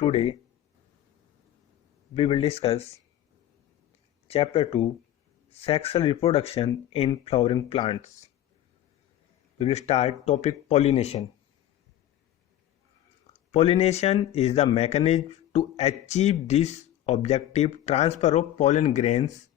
Today we will discuss Chapter 2 Sexual Reproduction in Flowering Plants. We will start topic pollination. Pollination is the mechanism to achieve this objective. Transfer of pollen grains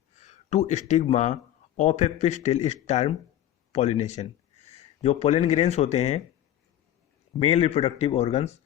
to stigma of a pistil is termed pollination. जो pollen grains होते हैं mail reproductive organs,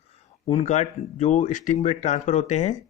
उनका जो stigma में transfer होते हैं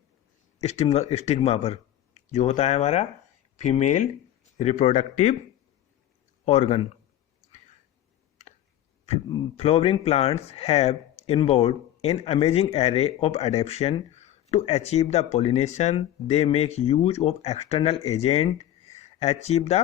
stigma पर, जो होता है हमारा female reproductive organ. Flowering plants have involved in amazing array of adaptation to achieve the pollination. They make use of external agent achieve the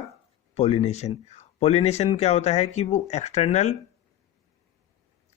pollination. pollination क्या होता है कि वो एक्सटर्नल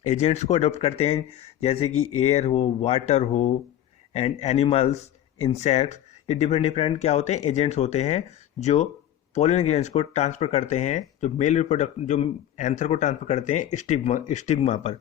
एजेंट्स को अडॉप्ट करते हैं, जैसे कि एयर हो, वाटर हो एंड एनिमल्स, इंसेक्ट्स. ये डिफरेंट क्या होते हैं, एजेंट्स होते हैं जो पोलन ग्रेन्स को ट्रांसफर करते हैं, जो मेल रिप्रोडक्ट जो एंथर को ट्रांसफर करते हैं स्टिग्मा पर.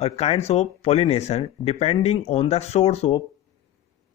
और kinds of pollination depending on the source of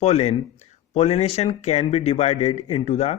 pollination can be divided into the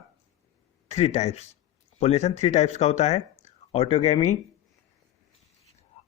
three types. pollination three types का होता है: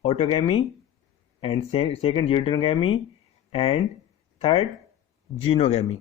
autogamy and second geitonogamy and third genogamy.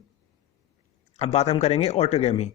अब बात हम करेंगे autogamy.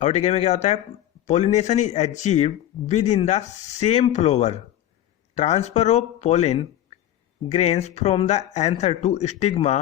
autogamy क्या होता है? pollination is achieved within the same flower. Transfer of pollen grains from the anther to stigma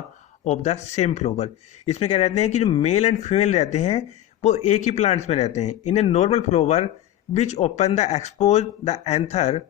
of the same flower. इसमें क्या रहते हैं कि जो मेल एंड फीमेल रहते हैं वो एक ही प्लांट्स में रहते हैं. In a normal flower which open the expose the anther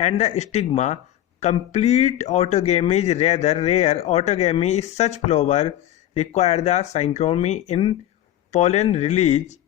and the stigma. Complete autogamy is rather rare. Autogamy is such flower require the synchrony in pollen release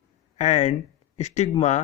and stigma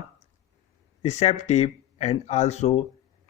receptive and also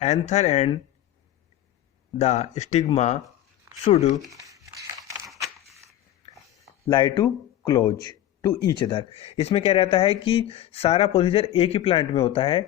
anther and the stigma should lie to close to each other. इसमें क्या रहता है कि सारा procedure एक ही plant में होता है.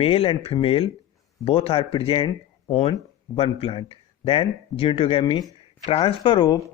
Male and female both are present on one plant. Then geitonogamy, transfer of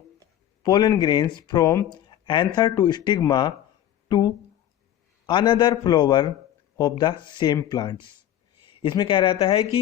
pollen grains from anther to stigma to another flower of the same plants. इसमें क्या रहता है कि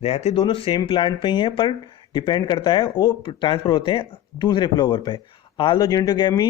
रहते दोनों सेम प्लांट पे ही हैं, पर डिपेंड करता है वो ट्रांसफर होते हैं दूसरे फ्लावर पे. Although geitonogamy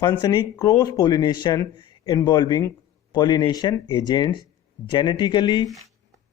functioning cross pollination involving pollination agents genetically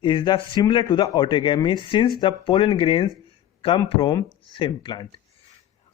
is the similar to the autogamy since the pollen grains come from same plant.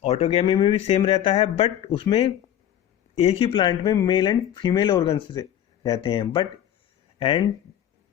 Autogamy में भी सेम रहता है, बट उसमें एक ही प्लांट में मेल एंड फीमेल ऑर्गन्स रहते हैं. बट एंड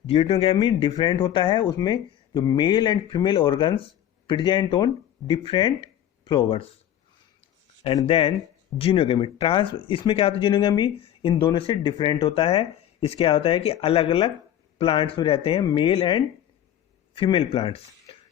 जीनोटोगेमी डिफरेंट होता है, उसमें जो male and female organs present on different flowers. And then xenogamy इसमें क्या होता है, जीनोगेमी इन दोनों से डिफरेंट होता है. इसके क्या होता है कि अलग अलग प्लांट्स में रहते हैं male and female plants.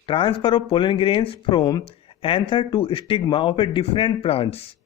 Transfer of pollen grains from anther to stigma of a different plants.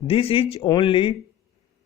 This is only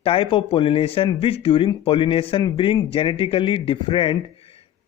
type of pollination which during pollination bring genetically different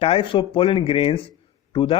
types of pollen grains to the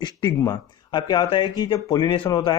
stigma. अब क्या होता है कि जब pollination होता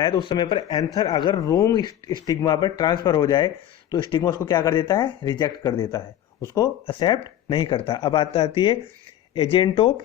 है तो उस समय पर एंथर अगर रोंग स्टिग्मा पर ट्रांसफर हो जाए तो स्टिग्मा उसको क्या कर देता है, रिजेक्ट कर देता है, उसको एक्सेप्ट नहीं करता. अब आती है एजेंट ऑफ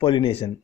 पोलिनेशन,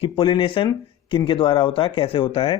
कि पोलिनेशन किन के द्वारा होता है, कैसे होता है.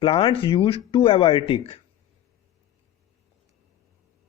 Plants use two abiotic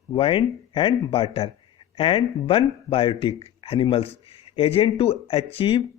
wind and water and one biotic animals agent to achieve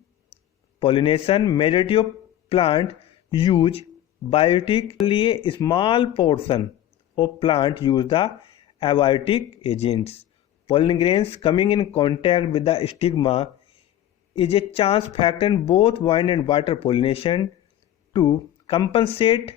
pollination. Majority of plant use biotic. लिए small portion of plant use the abiotic agents. Pollen grains coming in contact with the stigma is a chance factor in both wine and water pollination. To compensate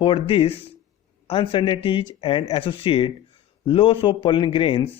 for this uncertainties and associate loss of pollen grains,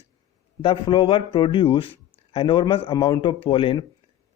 the flower produce enormous amount of pollen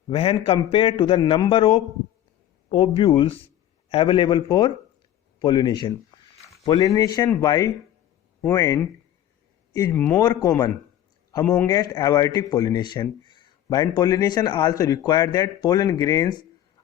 when compared to the number of ovules available for pollination. Pollination by wind is more common amongst abiotic pollination, Bind pollination also require that pollen grains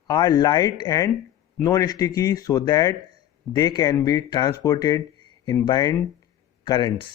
are light and non-sticky so that they can be transported in bind currents.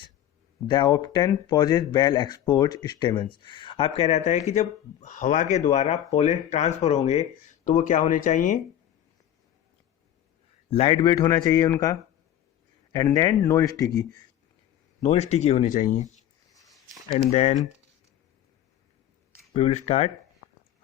That often poses well exposed stamens. आप कह रहा है कि जब हवा के द्वारा pollen transfer होंगे तो वो क्या होने चाहिए, लाइट वेट होना चाहिए उनका, एंड देन नॉन स्टिकी होने चाहिए. And then we will start.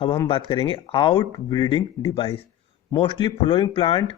अब हम बात करेंगे out breeding device. Mostly flowering plant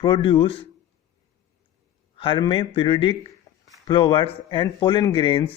produce hermaphroditic flowers and pollen grains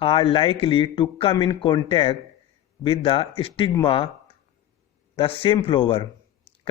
are likely to come in contact with the stigma the same flower.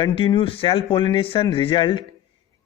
Continuous self-pollination result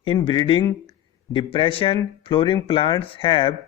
in breeding depression. Flowering plants have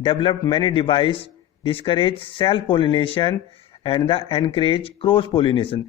developed many devices discourage self-pollination and the encourage cross pollination.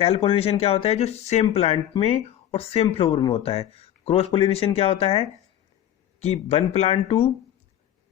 Self pollination क्या होता है, जो same plant में और same flower में होता है. Cross pollination क्या होता है कि one plant to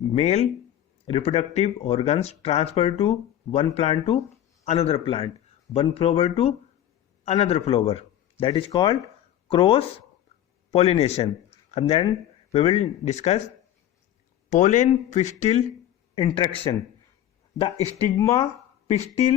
male reproductive organs transfer to one plant to another plant, one flower to another flower, that is called cross pollination. And then we will discuss pollen pistil interaction. The stigma pistil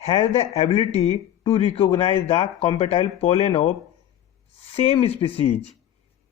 has the ability to recognize the compatible pollen of same species.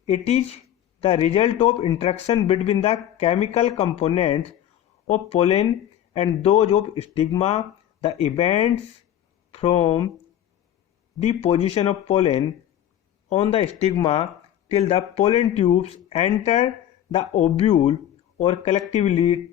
It is the result of interaction between the chemical components of pollen and those of stigma. The events from the position of pollen on the stigma till the pollen tubes enter the ovule or collectively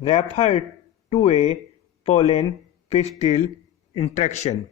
referred to a pollen pistil interaction.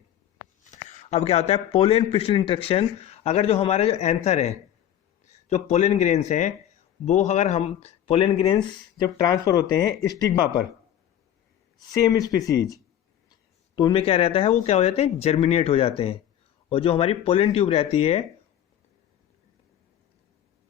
अब क्या होता है pollen pistil interaction. अगर जो हमारा जो anther है, जो पोलन ग्रेन्स हैं, वो अगर हम पोलन ग्रेन्स जब ट्रांसफर होते हैं स्टिग्मा पर सेम स्पीसीज, तो उनमें क्या रहता है, वो क्या हो जाते हैं, जर्मिनेट हो जाते हैं. और जो हमारी पोलन ट्यूब रहती है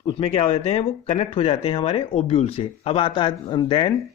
उसमें क्या हो जाते हैं, वो कनेक्ट हो जाते हैं हमारे ओब्यूल से. अब आता है देन,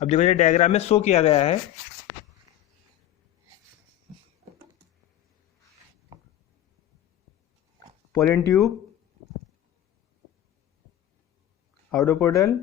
अब देखो ये डायग्राम में शो किया गया है. Pollen tube, antipodal,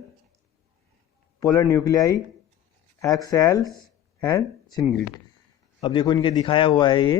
polar nuclei, egg cells and synergid. अब देखो इनके दिखाया हुआ है ये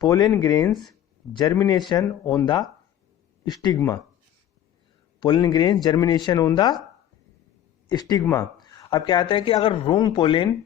pollen grains germination on the stigma, pollen grains germination on the stigma. अब क्या आता है कि अगर रोंग पोलन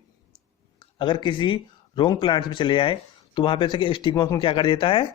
अगर किसी रोंग प्लांट्स पे चले जाए तो वहां पे से स्टिग्मा को क्या कर देता है,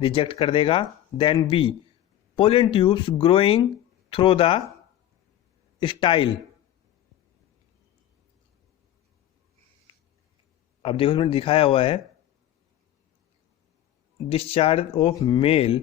रिजेक्ट कर देगा. Then B pollen tubes growing through the style. अब देखो इसमें दिखाया हुआ है discharge of male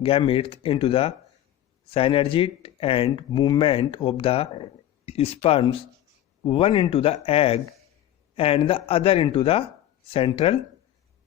gametes into the synergid and movement of the sperms, one into the egg and the other into the central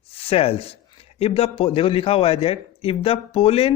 cells. If the देखो लिखा हुआ है that if the pollen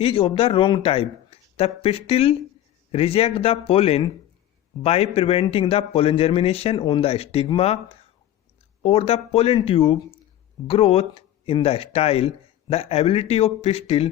is of the wrong type, the pistil reject the pollen by preventing the pollen germination on the stigma or the pollen tube growth in the style. The ability of pistil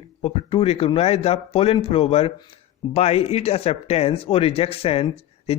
to recognize the pollen flower by its acceptance or rejection is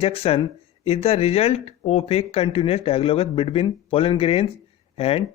the result of a continuous dialogue between pollen grains and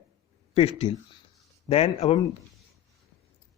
pistil. Then अब हम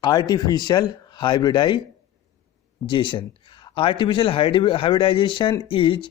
artificial hybridization. Artificial hybridization is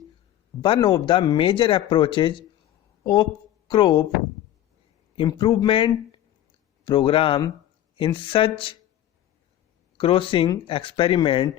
one of the major approaches of crop improvement program. In such crossing experiment,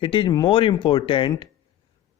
it is more important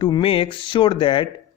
to make sure that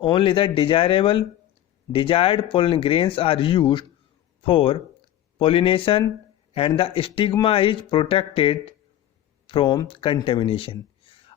only the desired pollen grains are used for pollination and the stigma is protected from contamination.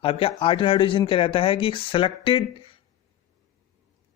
अब क्या artificial hybridisation क्या रहता है कि एक selected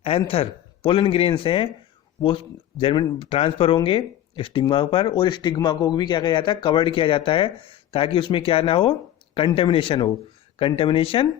anther pollen grains हैं वो जर्मिन transfer होंगे स्टिग्मा पर, और स्टिग्मा को भी क्या किया जाता है, कवर्ड किया जाता है ताकि उसमें क्या ना हो, कंटेमिनेशन हो. कंटेमिनेशन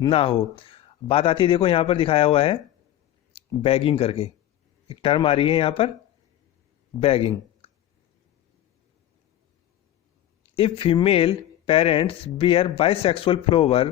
ना हो। बात आती है, देखो यहाँ पर दिखाया हुआ है बैगिंग करके, एक टर्म आ रही है यहाँ पर bagging. If female parents bear bisexual flower,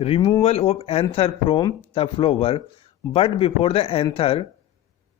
removal of anther from the flower, but before the anther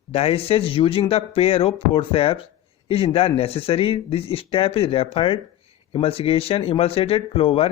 dices using the pair of forceps is the necessary. This step is referred emulsification. Emulsified flower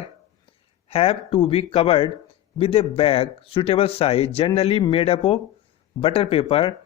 have to be covered with a bag suitable size, generally made up of butter paper,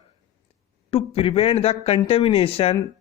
to prevent the contamination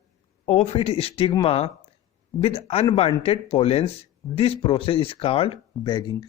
of its stigma with unwanted pollens. This process is called bagging.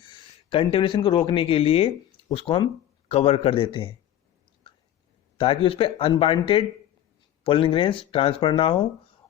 Contamination को रोकने के लिए उसको हम cover कर देते हैं ताकि उस पर अनवांटेड पोलन ग्रेन्स ट्रांसफर ना हो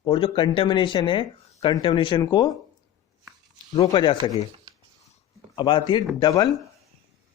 और जो कंटेमिनेशन है कंटेमिनेशन को रोका जा सके। अब आती है डबल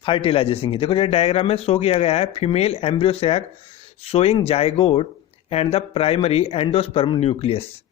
फर्टिलाइजेशन की। देखो जो डायग्राम में शो किया गया है, female embryo sac showing zygote and the primary endosperm nucleus.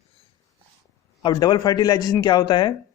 अब डबल फर्टिलाइजेशन क्या होता है?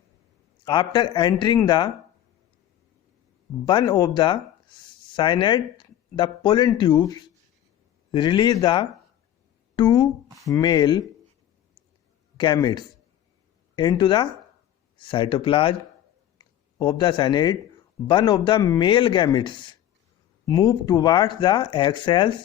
After entering the one of the synergids the pollen tubes release the two male gametes into the cytoplasm of the cyanid. One of the male gametes move towards the egg cells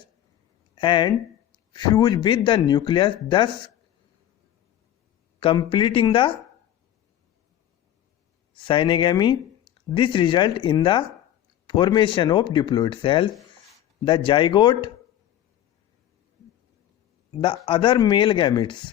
and fuse with the nucleus, thus completing the cynogamy. This results in the formation of diploid cells. The zygote, the other male gametes,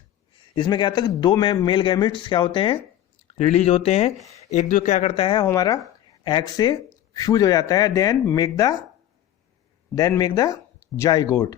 इसमें क्या होता है कि दो male gametes क्या होते हैं, release होते हैं। एक जो क्या करता है हमारा एग से फ्यूज हो जाता है, then make the zygote.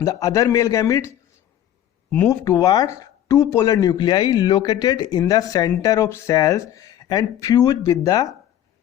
The other male gametes move towards two polar nuclei located in the centre of cells and fuse with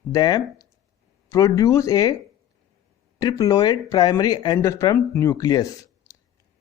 them produce a triploid primary endosperm nucleus.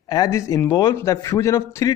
As this involves the fusion of three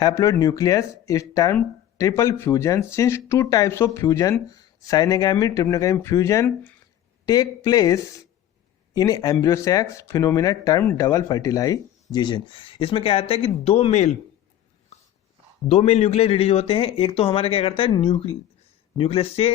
haploid nucleus is termed triple fusion. Since two types of fusion, synogamy, tripnogamy fusion, take place in embryo sacs, phenomena termed double fertilization. इसमें क्या आता है कि दो mail nucleus release होते हैं। एक तो हमारा क्या करता है न्यूक्लियस से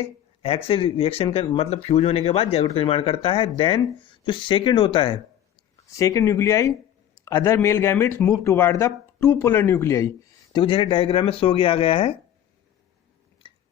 एग से रिएक्शन कर मतलब फ्यूज होने के बाद जाइगोट का निर्माण करता है। देन जो सेकेंड होता है, second nuclei other male gametes move toward the two polar nuclei. देखो जैसे डायग्राम में शो किया गया है,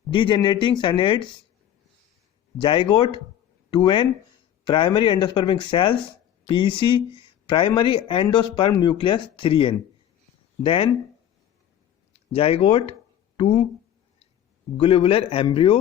degenerating synergids zygote 2n, primary endospermic cells PEC, primary endosperm nucleus 3n, then zygote 2 globular embryo.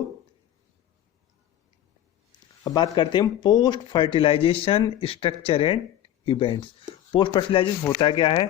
अब बात करते हैं post fertilization structure and events. Post fertilization होता क्या है?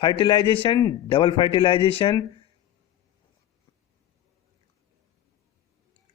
Fertilization, double fertilization,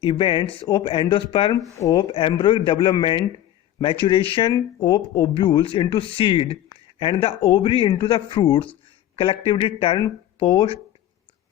events of endosperm, of embryonic development, maturation of ovules into seed and the ovary into the fruits, collectively term post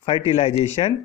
fertilisation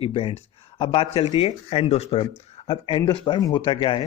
events. अब बात चलती है endosperm. अब endosperm होता क्या है?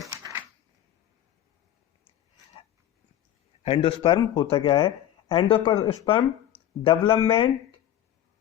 एंडोस्पर्म होता क्या है? Endosperm development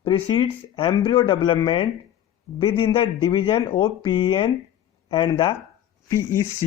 precedes embryo development within the division of PEN and the PEC।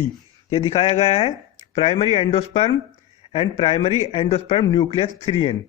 ये दिखाया गया है primary endosperm and primary endosperm nucleus 3n।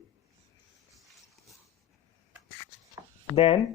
Then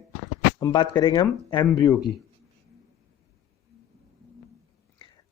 हम बात करेंगे एम्ब्रियो की।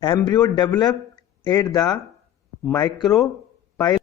Embryo develop at the micropyle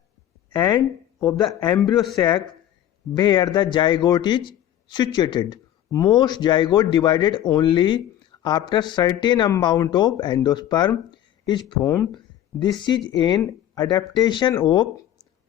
end of the embryo sac where the zygote is situated. Most zygote divided only after certain amount of endosperm is formed. This is an adaptation of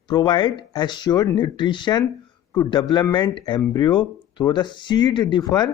provide assured nutrition to development embryo through the seed differ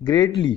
greatly.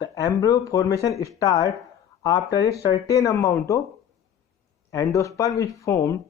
The embryo formation starts after a certain amount of endosperm is formed,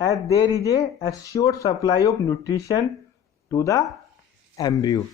as there is a assured supply of nutrition to the embryo.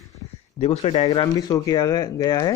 देखो उसका diagram भी show किया गया है।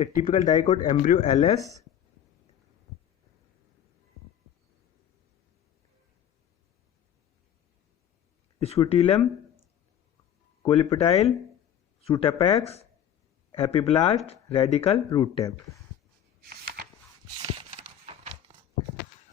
A typical dicot embryo LS, scutellum, coleoptile, shoot apex, epiblast, radicle, root cap.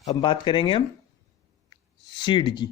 अब बात करेंगे हम सीड की।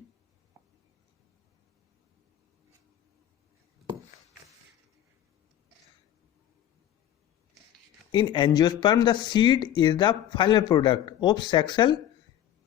In angiosperm, the seed is the final product of sexual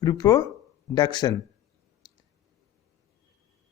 reproduction.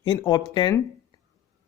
In often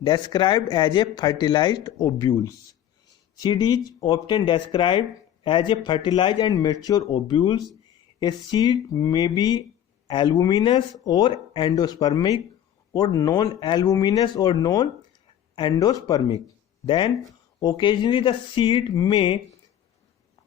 described as a fertilized ovules. Seed is often described as a fertilized and mature ovules. A seed may be albuminous or endospermic, or non-albuminous or non-endospermic. Then occasionally the seed may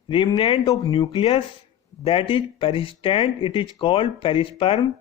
remnant of nucleus that is persistent. It is called perisperm,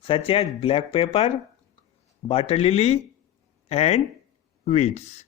such as black pepper, water lily, and weeds.